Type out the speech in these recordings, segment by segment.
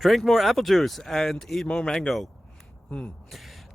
Drink more apple juice and eat more mango.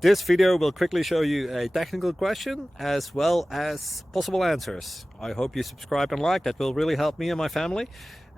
This video will quickly show you a technical question as well as possible answers. I hope you subscribe and like, that will really help me and my family.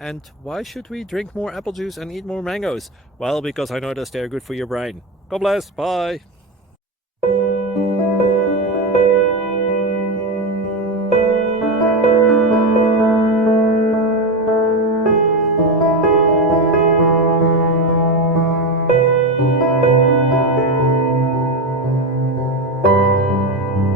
And why should we drink more apple juice and eat more mangoes? Well, because I noticed they're good for your brain. God bless, bye!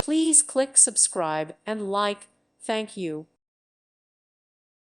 Please click subscribe and like. Thank you.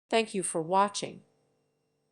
Thank you for watching.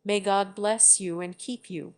May God bless you and keep you.